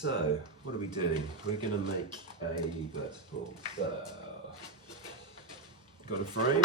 So, what are we doing? We're going to make a vertical. So, got a frame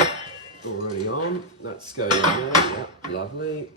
already on. That's going in there. Yep, lovely.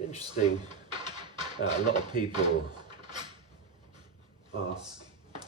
Interesting. A lot of people ask the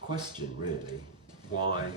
question, really, why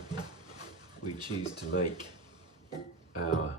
we choose to make our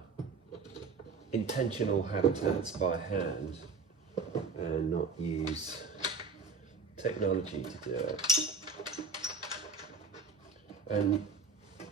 intentional habitats by hand and not use technology to do it. And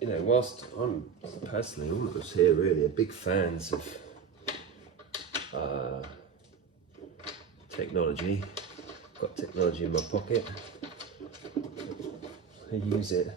you know, whilst I'm personally, all of us here really are big fans of technology. Got technology in my pocket. I use it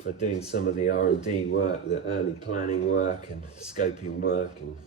for doing some of the R&D work, the early planning work and scoping work, and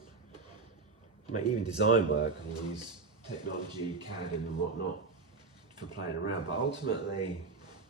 even design work. I use technology, CAD and whatnot for playing around, but ultimately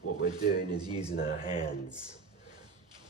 what we're doing is using our hands,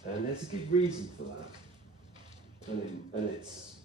and there's a good reason for that, and it's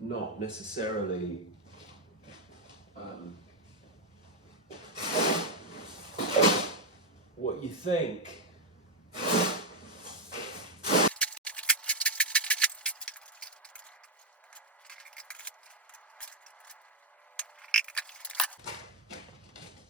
not necessarily what you think.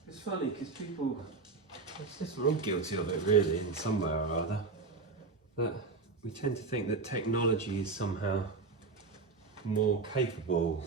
It's funny because people, it's just, we're all guilty of it really in some way or other, that we tend to think that technology is somehow more capable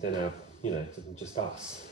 than our, you know, just us,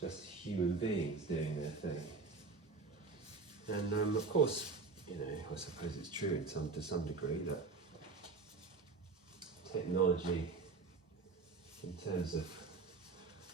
just human beings doing their thing. And of course, you know, I suppose it's true to some degree that technology, in terms of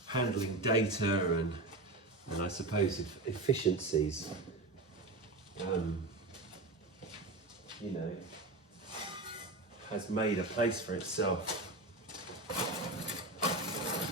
handling data and I suppose efficiencies, you know, has made a place for itself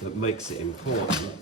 that makes it important.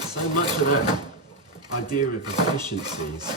So much of that idea of efficiencies,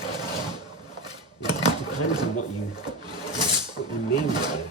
it depends on what you mean by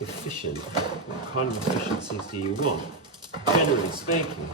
efficient. What kind of efficiencies do you want? Generally speaking,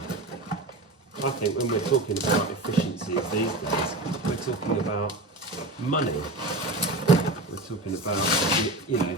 I think when we're talking about efficiencies these days, we're talking about money. We're talking about, you know,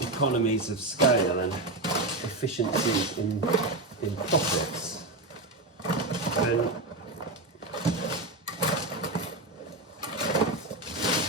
economies of scale and efficiencies in profits. And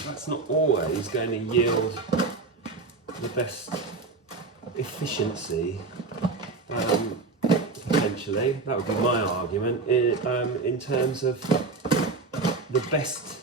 that's not always going to yield the best efficiency, potentially. That would be my argument, in terms of the best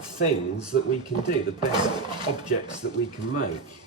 things that we can do, the best objects that we can make.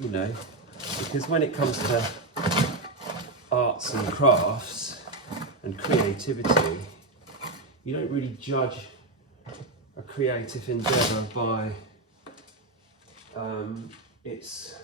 You know, because when it comes to arts and crafts and creativity, you don't really judge a creative endeavour by its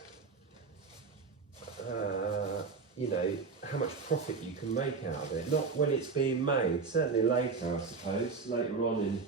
you know, how much profit you can make out of it. Not when it's being made, certainly later, I suppose, later on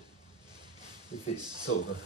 if it's sort of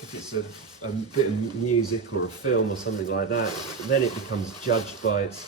if it's a bit of music or a film or something like that, then it becomes judged by its,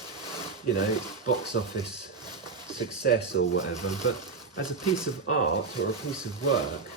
you know, box office success or whatever. But as a piece of art or a piece of work,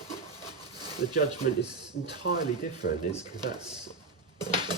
the judgment is entirely different. It's because that's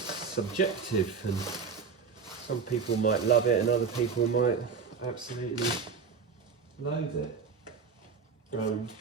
subjective, and some people might love it and other people might absolutely loathe it. And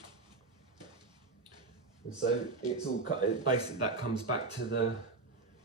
so it's all basically that comes back to the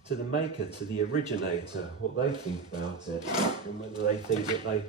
maker, to the originator, what they think about it, and whether they think that they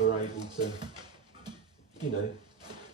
were able to, you know,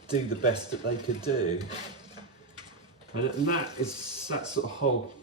do the best that they could do. And that sort of whole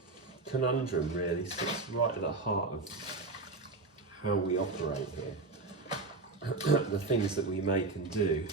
conundrum really sits right at the heart of how we operate here, the things that we make and do.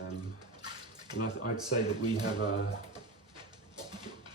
And I'd say that we have a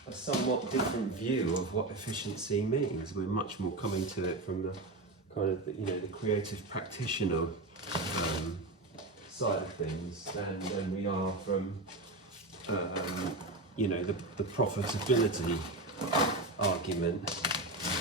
a somewhat different view of what efficiency means. We're much more coming to it from the kind of the creative practitioner side of things than we are from the profitability argument.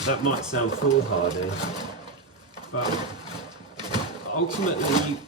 That might sound foolhardy, but ultimately,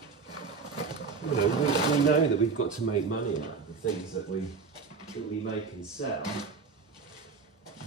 we know that we've got to make money out of the things that we make and sell,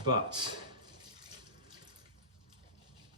but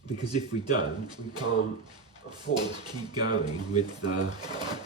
because if we don't, we can't afford to keep going with the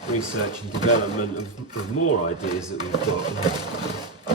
research and development of more ideas that we've got,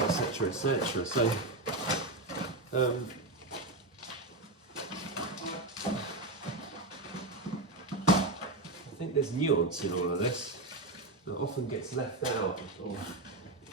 etc., etc. So I think there's nuance in all of this that often gets left out or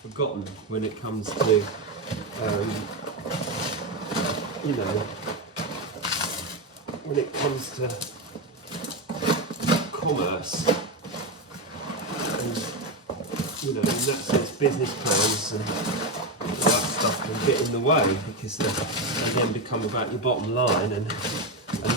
forgotten when it comes to when it comes to commerce, and in that sense business plans and all that stuff can get in the way because they then become about your bottom line and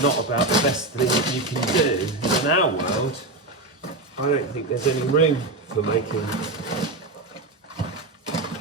not about the best thing that you can do. And in our world, I don't think there's any room for making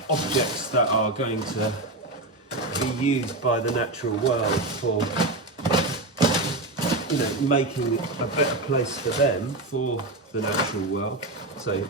objects that are going to be used by the natural world for making a better place for them, for the natural world. So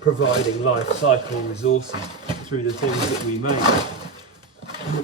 providing life cycle resources through the things that we make.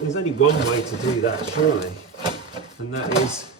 There's only one way to do that, surely, and that is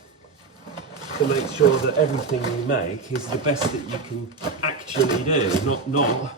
to make sure that everything you make is the best that you can actually do, not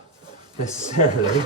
necessarily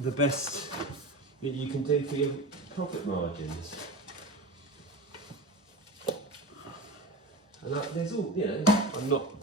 the best that you can do for your profit margins. And there's all, I'm not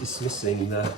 dismissing the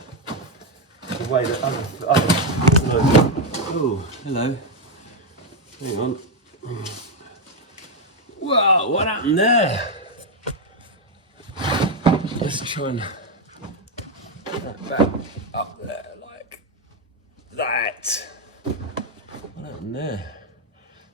way that other oh, hello. Hang on. Whoa, what happened there? Let's try and put that up there like that. What happened there?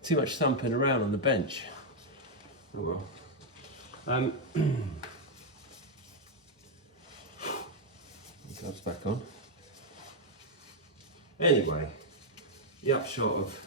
Too much thumping around on the bench. Oh well. Gloves back on. Anyway, the upshot of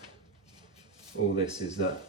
all this is that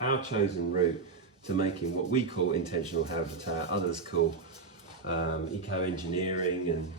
our chosen route to making what we call intentional habitat, others call eco-engineering and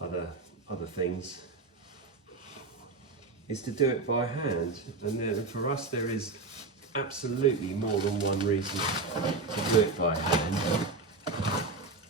other things, is to do it by hand. And then for us there is absolutely more than one reason to do it by hand.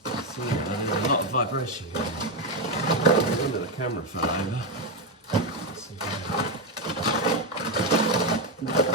So there's a lot of vibration here. I wonder the camera fell over.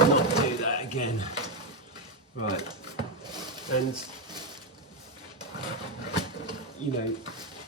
Not do that again. Right. And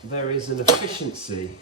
there is an efficiency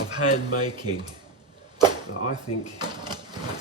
of hand making that I think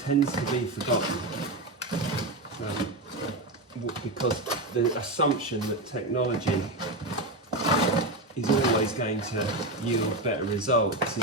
tends to be forgotten. Because the assumption that technology is always going to yield better results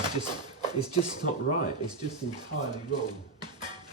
is just not right. It's just entirely wrong.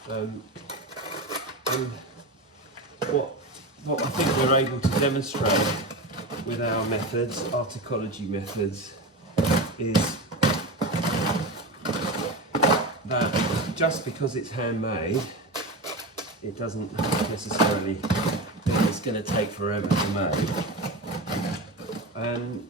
And what I think we're able to demonstrate with our methods, articology methods, is that just because it's handmade, it doesn't necessarily mean it's going to take forever to make. And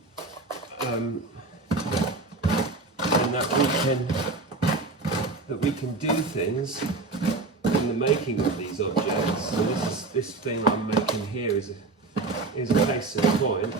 that we can do things in the making of these objects. So this thing I'm making here is a case in point.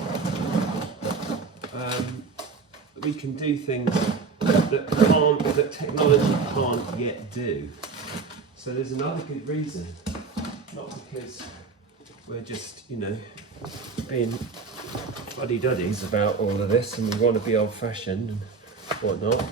We can do things that technology can't yet do. So there's another good reason, not because we're just, being fuddy-duddies about all of this and we want to be old-fashioned and whatnot,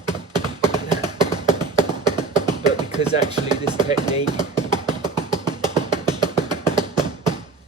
but because actually this technique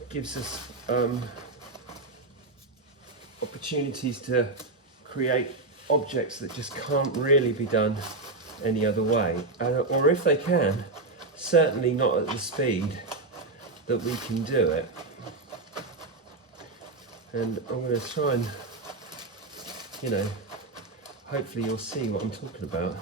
gives us opportunities to create objects that just can't really be done any other way, or if they can, certainly not at the speed that we can do it. And I'm going to try and, hopefully you'll see what I'm talking about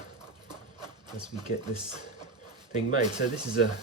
as we get this thing made. So this is a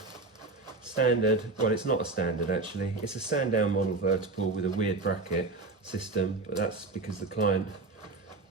standard, well, it's not a standard actually, it's a Sandown model vertical with a weird bracket system, but that's because the client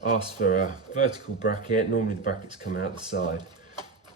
asked for a vertical bracket. Normally the brackets come out the side,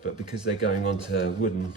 but because they're going onto wooden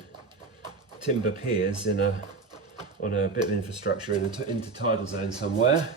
timber piers on a bit of infrastructure in the intertidal zone somewhere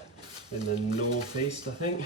in the northeast, I think,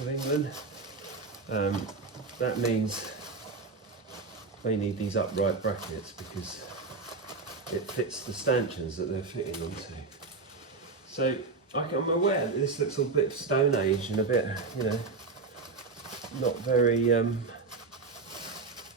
of England, that means they need these upright brackets because it fits the stanchions that they're fitting onto. So I'm aware that this looks a bit Stone Age and a bit, not very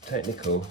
technical,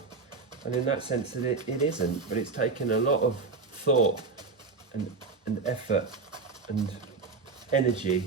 and in that sense that it isn't, but it's taken a lot of thought and effort and energy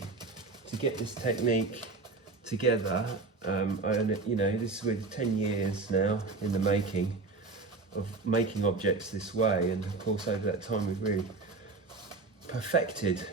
to get this technique together, and this is with 10 years now in the making of making objects this way, and of course over that time we've really perfected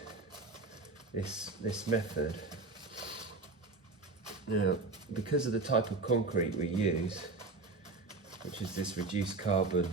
this method. Now, because of the type of concrete we use, which is this reduced carbon,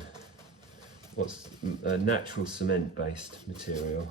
what's a natural cement based material,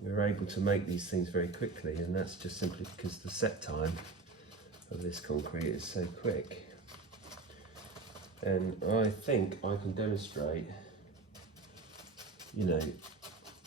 we're able to make these things very quickly, and that's just simply because the set time of this concrete is so quick. And I think I can demonstrate,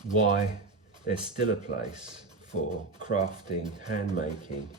why there's still a place for crafting, hand making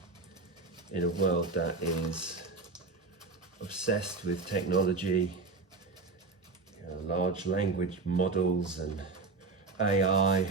in a world that is obsessed with technology, large language models and AI,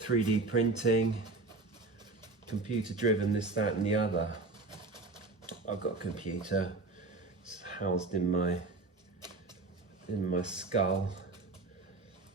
3D printing, computer driven, this, that and the other. I've got a computer, it's housed in my skull.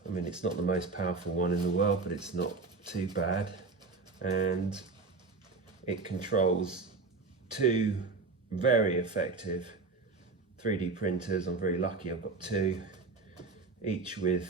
I mean, it's not the most powerful one in the world, but it's not too bad, and it controls two very effective 3D printers. I'm very lucky, I've got two, each with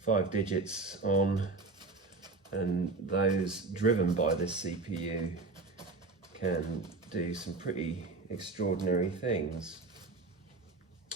5 digits on, and those driven by this CPU can do some pretty extraordinary things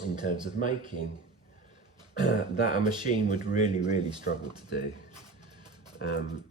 in terms of making that a machine would really struggle to do. And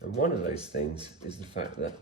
one of those things is the fact that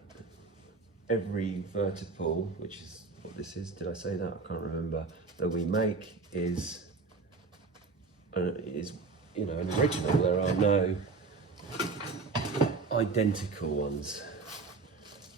every vertical, which is what this is, did I say that? I can't remember, that we make is an original. There are no identical ones.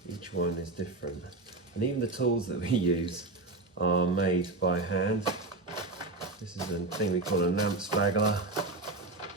Each one is different. And even the tools that we use are made by hand. This is a thing we call a lamp spaggler.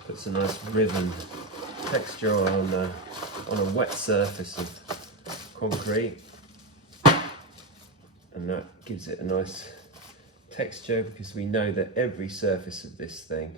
Puts a nice ribbon texture on a wet surface of concrete, and that gives it a nice texture, because we know that every surface of this thing,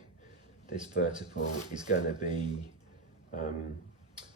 this vertical, is going to be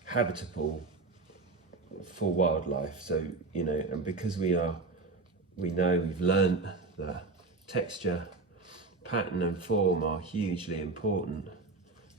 habitable for wildlife. So and because we've learnt that texture, pattern and form are hugely important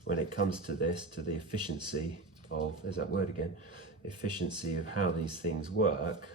when it comes to this, to the efficiency of, there's that word again, efficiency of how these things work,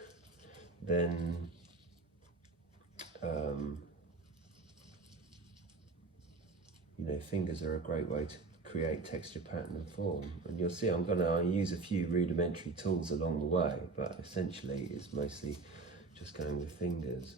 then fingers are a great way to create texture, pattern and form. And you'll see I'm going to use a few rudimentary tools along the way, but essentially it's mostly just going with fingers.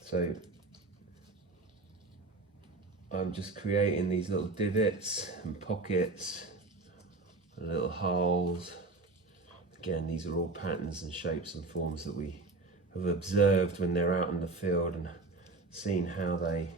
So I'm just creating these little divots and pockets and little holes. Again, these are all patterns and shapes and forms that we have observed when they're out in the field and seen how they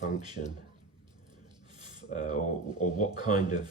function, or what kind of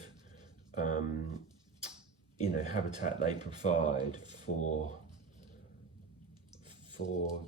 habitat they provide for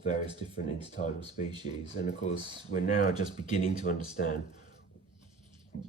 various different intertidal species. And of course we're now just beginning to understand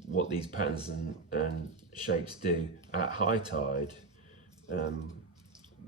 what these patterns and shapes do at high tide,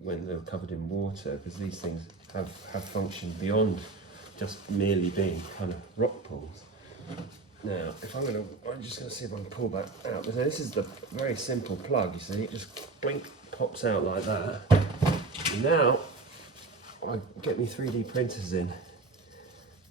when they were covered in water, because these things have functioned beyond just merely being kind of rock pools. Now, I'm just going to see if I can pull that out. So this is the very simple plug, you see, it just blink, pops out like that. And now, I get my 3D printers in,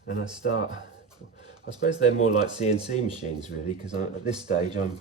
and I suppose they're more like CNC machines really, because at this stage I'm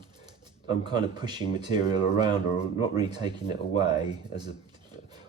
kind of pushing material around, or not really taking it away as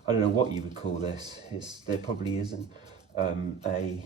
I don't know what you would call this. There probably isn't an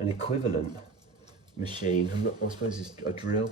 equivalent machine. I suppose it's a drill,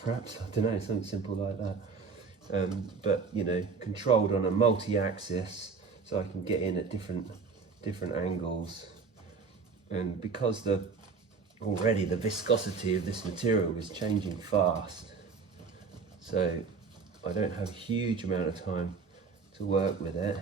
perhaps. I don't know, something simple like that. But you know, controlled on a multi-axis, so I can get in at different angles. And because already the viscosity of this material is changing fast, so I don't have a huge amount of time to work with it,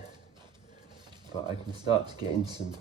but I can start to get in some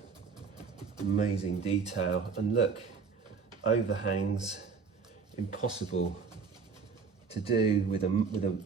amazing detail. And look, overhangs, impossible to do with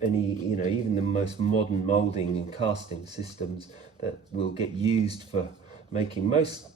any, you know, even the most modern moulding and casting systems that will get used for making most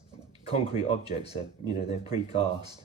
concrete objects. They're pre-cast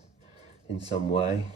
in some way,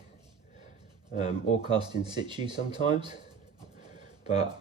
or cast in situ sometimes, but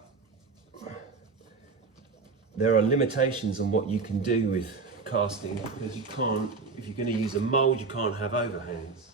there are limitations on what you can do with casting, because you can't, if you're going to use a mould, you can't have overhangs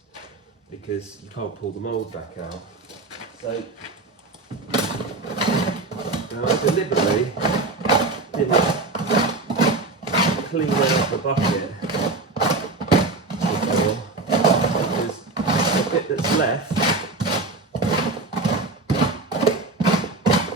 because you can't pull the mould back out. So now I deliberately didn't clean out the bucket before, because the bit that's left,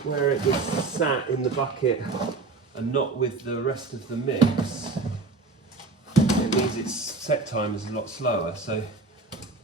where it was sat in the bucket and not with the rest of the mix, it means its set time is a lot slower. So I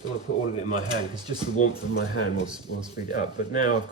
don't want to put all of it in my hand, because just the warmth of my hand will speed it up. But now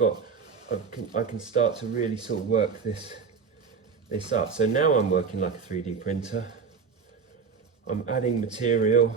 I can start to really sort of work this up. So now I'm working like a 3D printer. I'm adding material.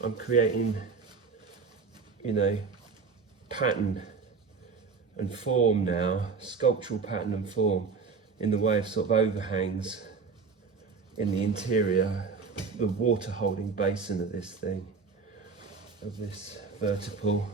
I'm creating, you know, pattern and form now, sculptural pattern and form, in the way of sort of overhangs in the interior, the water holding basin of this thing, of this vertical.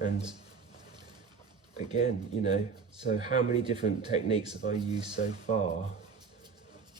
And again, you know, so how many different techniques have I used so far?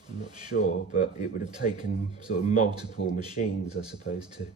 I'm not sure, but it would have taken sort of multiple machines, I suppose, to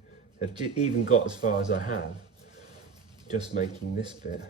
have even got as far as I have, just making this bit.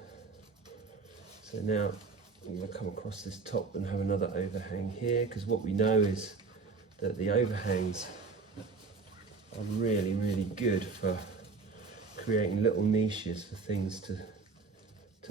So now I'm going to come across this top and have another overhang here, because what we know is that the overhangs are really, really good for creating little niches for things to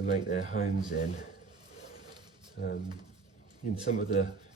make their homes in.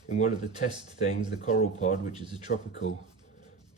In one of the test things, the Coral Pod, which is a tropical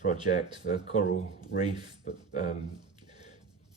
project for coral reef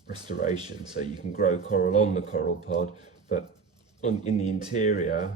restoration, so you can grow coral on the Coral Pod, but in the interior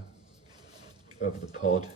of the pod,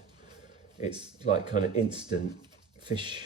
it's like kind of instant fish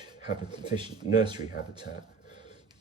nursery habitat.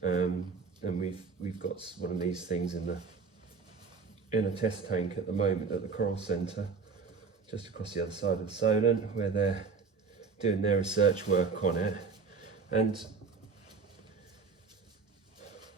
And we've got one of these things in a test tank at the moment at the Coral Centre, just across the other side of the Solent, where they're doing their research work on it. And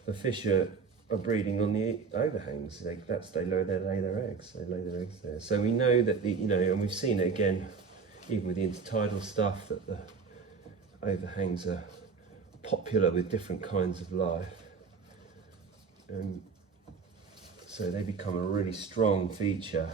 the fish are breeding on the overhangs. They lay their eggs. They lay their eggs there. So we know that and we've seen it again, even with the intertidal stuff, that the overhangs are popular with different kinds of life, and so they become a really strong feature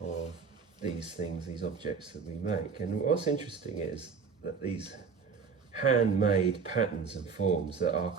of these things, these objects that we make. And what's interesting is that these handmade patterns and forms that are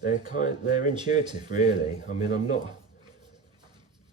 they're intuitive, really. I mean,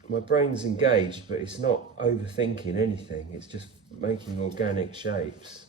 my brain's engaged, but it's not overthinking anything. It's just making organic shapes,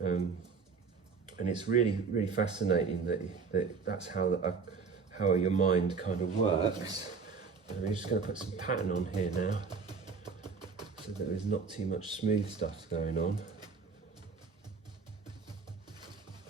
and it's really, really fascinating that's how your mind kind of works. And we're just going to put some pattern on here now, so that there's not too much smooth stuff going on.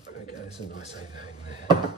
Okay, there's a nice overhang there.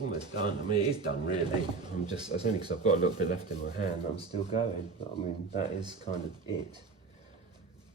almost done. I mean, it is done really. It's only because I've got a little bit left in my hand. I'm still going, but I mean, that is kind of it.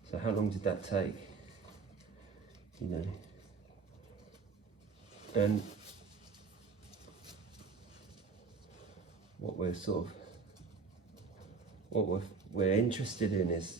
So how long did that take? You know, and what we're interested in is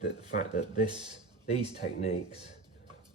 the fact that these techniques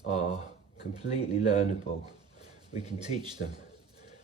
are completely learnable. We can teach them,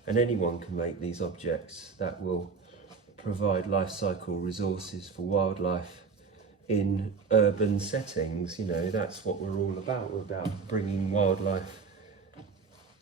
and anyone can make these objects that will provide life cycle resources for wildlife in urban settings. You know, that's what we're all about. We're about bringing wildlife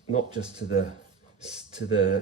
not just to the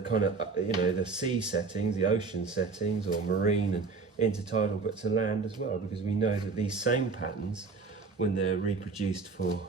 kind of, you know, the sea settings, the ocean settings, or marine and intertidal, but to land as well, because we know that these same patterns, when they're reproduced for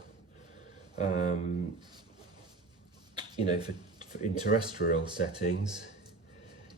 you know, for in terrestrial settings,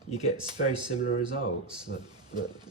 you get very similar results. That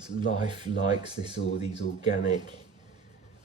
life likes these organic,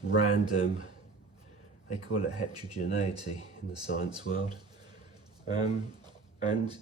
random, they call it heterogeneity in the science world, and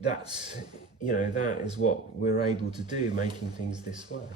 that's, you know, that is what we're able to do, making things this way.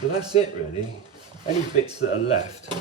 So that's it really. Any bits that are left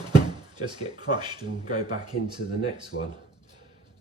just get crushed and go back into the next one.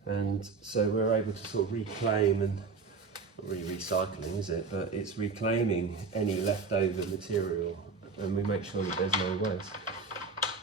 And so we're able to sort of reclaim, and not really recycling, is it? But it's reclaiming any leftover material, and we make sure that there's no waste.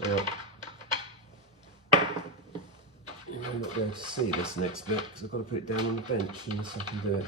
Now, you may not be able to see this next bit because I've got to put it down on the bench unless I can do it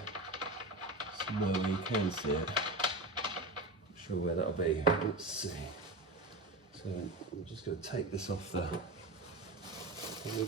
somewhere where you can see it. Not sure where that'll be. Let's see. So I'm just going to take this off the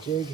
jig.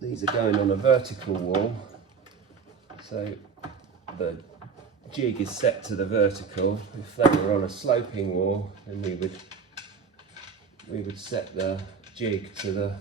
These are going on a vertical wall, so the jig is set to the vertical. If they were on a sloping wall, then we would set the jig to the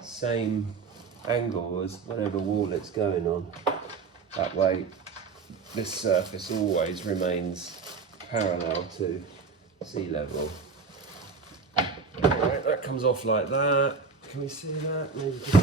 same angle as whatever wall it's going on. That way this surface always remains parallel to sea level. Alright, that comes off like that. Can we see that? Maybe just,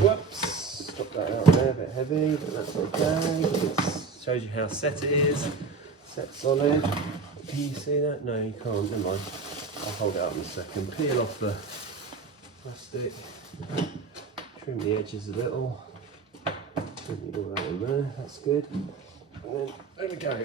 whoops, stop that out there, a bit heavy, but that's okay. It shows you how set it is, set solid. Can you see that? No, you can't, never mind. I'll hold it up in a second. Peel off the plastic, trim the edges a little. Don't need all that in there, that's good. And then, there we go.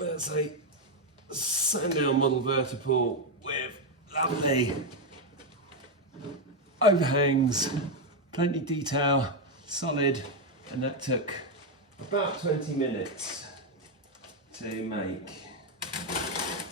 That's a Sandown model vertical with lovely overhangs, plenty detail, solid, and that took about 20 minutes to make.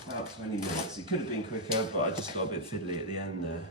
About 20 minutes. It could have been quicker, but I just got a bit fiddly at the end there.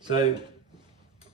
So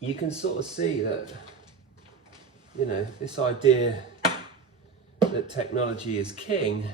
you can sort of see that, you know, this idea that technology is king,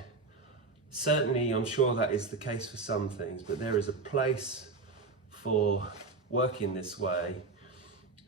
certainly I'm sure that is the case for some things, but there is a place for working this way,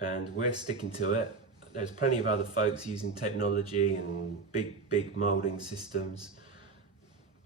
and we're sticking to it. There's plenty of other folks using technology and big moulding systems,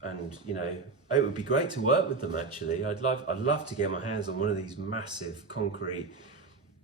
and you know, it would be great to work with them actually. I'd love to get my hands on one of these massive concrete,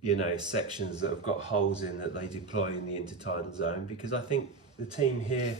you know, sections that have got holes in that they deploy in the intertidal zone, because I think the team here,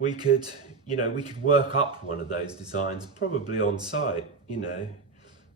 we could work up one of those designs probably on site, you know,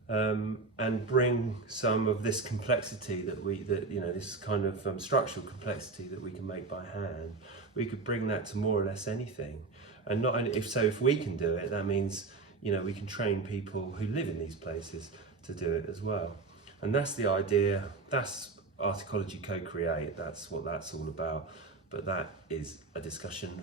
and bring some of this complexity this kind of structural complexity that we can make by hand. We could bring that to more or less anything, and not only if we can do it, that means, you know, we can train people who live in these places to do it as well. And that's the idea. That's Articology Co-Create. That's what that's all about. But that is a discussion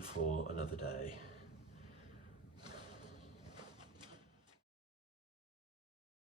for another day.